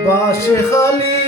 বাঁশখালী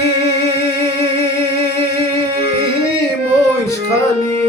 মহিষখালী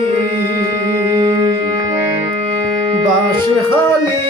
বাঁশখালী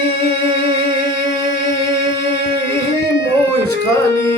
মহিষখালী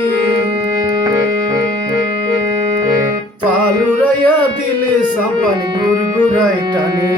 পালুরাইয়া দিলে সাম্পানি গুরগুরাই টানে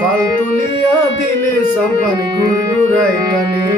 ফাল তুলিয়া দিলে সাম্পানি গুরগুরাই টানে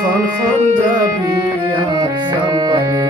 খন খন যাবি আর সাম্পানি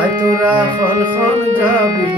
আই তোরা খন খন যাবি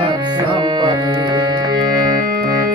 আর সাম্পানি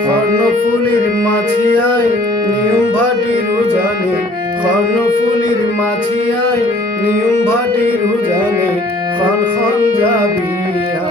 কর্ণফুলির মাছিয়ায় নিয়ম ভাটির উজানে কর্ণফুলির মাছিয়ায় নিয়ম ভাটির উজানে খন খন যাবি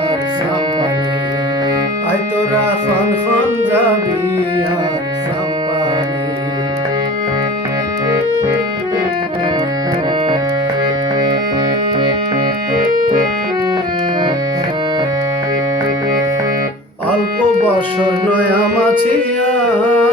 আর সাম্পানি আই তোরা খন খন যাবি আর সাম্পানি অল্প বছর নয়া মাছিয়াই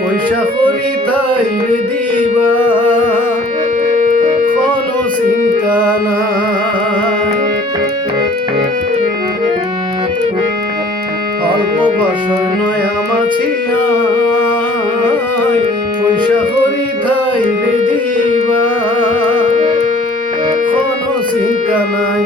পয়সা করি তাইলে দিবা কোনো চিন্তা নাই অল্প বছর নয়া মাছিয়াই পয়সা করি তাইলে দিবা কোনো চিন্তা নাই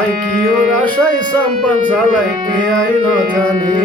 আই কি ওর আশায় সাম্পান চালাই কে আই ন জানি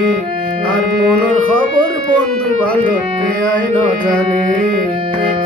আর মনের খবর বন্ধু বান্ধব কে আই ন জানি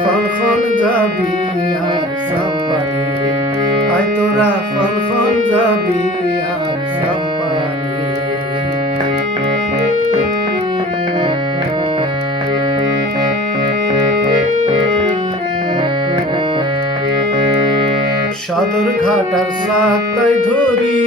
খন খন যাবি আর সাম্পানি আই তোরা খন খন যাবি আর সাম্পানি সদর ঘাটার সাতাই ধরি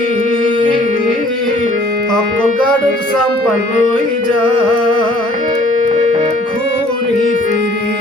সকল গাড়ুর সাম্পান লই যায় ঘুরি ফিরি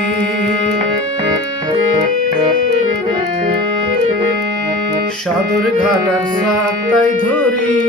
সদর ঘাটার সাতাই ধরি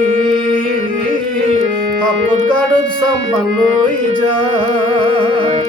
সকল গাড়ুর সাম্পান লই যায়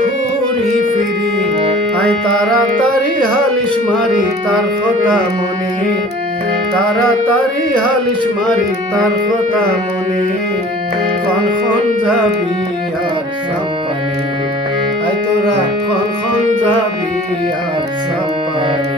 ঘুরি ফিরি আই তাড়াতাড়ি হালিশ মারি তার কথা মনে তাড়াতাড়ি হালিশ মারি তার কথা মনে খন খন যাবি আর সাম্পানি আই তোরা খন খন যাবি আর সাম্পানি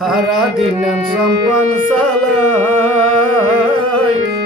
হারা দিন সাম্পান সালাই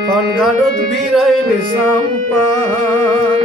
খন ঘাটত বিরাইলে সাম্পান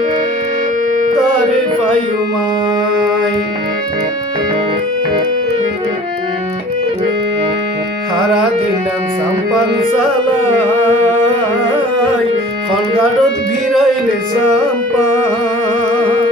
তারে পায়ুমাই হারা দিন সাম্পান সালাই খন ঘাটত বিরাইলে সাম্পান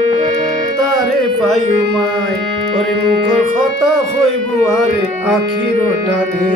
তারে পায়ুমাই ওরে মুখর কথা হইব আরে আখির টানে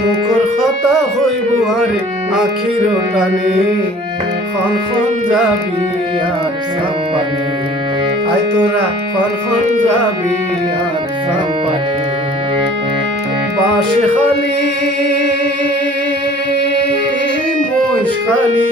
মুখর কথা হইব আরে আখির টানে খন খন যাবি আর সাম্পানি আই তোরা খন খন যাবি আর সাম্পানি বাঁশখালী মহিষখালী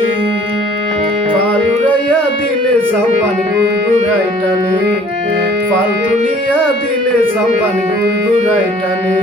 পালুরাইয়া দিলে সাম্পানি গুরগুরাই টানে ফাল তুলিয়া দিলে সাম্পানি গুরগুরাই টানে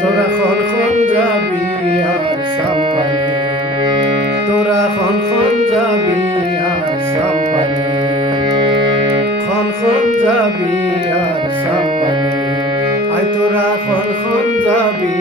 তোরা খন খন যাবি আর সাম্পানি তোরা খন খন যাবি আর সাম্পানি খন খন যাবি আর সাম্পানি আই তোরা খন খন যাবি